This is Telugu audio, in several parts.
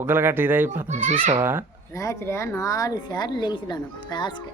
బొగ్గలు గట్టి ఇది అయిపోతుంది చూసావా. రాత్రి 4 సార్లు లేచినాను ప్యాస్కి.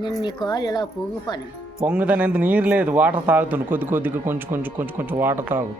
నేను నీ కాలు ఇలా పొంగిపోయి పొంగుతాను. ఎంత నీరు లేదు, వాటర్ తాగుతుండు కొద్ది కొద్దిగా కొంచెం వాటర్ తాగు.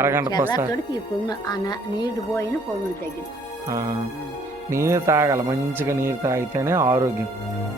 అరగంటకు వస్తా. నీరు పోయిన పొంగులు తగ్గింది. నీరు తాగాలి, మంచిగా నీరు తాగితేనే ఆరోగ్యం.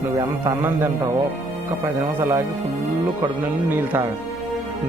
నువ్వు ఎంత అన్నం తింటావో ఒక్క 10 నిమిషాలు ఆగి ఫుల్ కడుపు నుండి నీళ్ళు తాగాలి.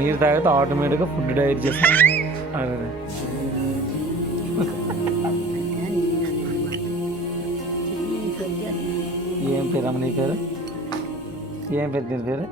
నీరు తాగితే ఆటోమేటిక్గా ఫుడ్ డైట్ చేస్తాను. అదే ఏం పేరు అమ్మ నీ పేరు? ఏం పేరు దీని పేరు?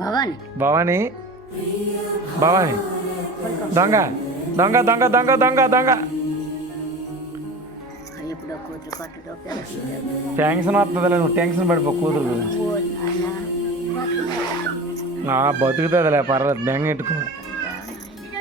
భవాని. భవాని భవాని దొంగ దొంగ దొంగ దొంగ దొంగ దొంగ. టెన్షన్ వస్తుందిలే, నువ్వు టెన్షన్ పడిపో కూతురు గురించి. బతుకుతుందిలే, పర్లేదు, బెంగ ఎట్టుకో,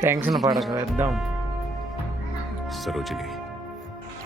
టెన్షన్ పడక. వేద్దాం. సరోజిని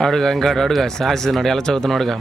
అడుగా, ఇంకాడు అడుగా, శాసిస్తున్నాడు, ఎలా చదువుతున్నాడుగా.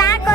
నాకు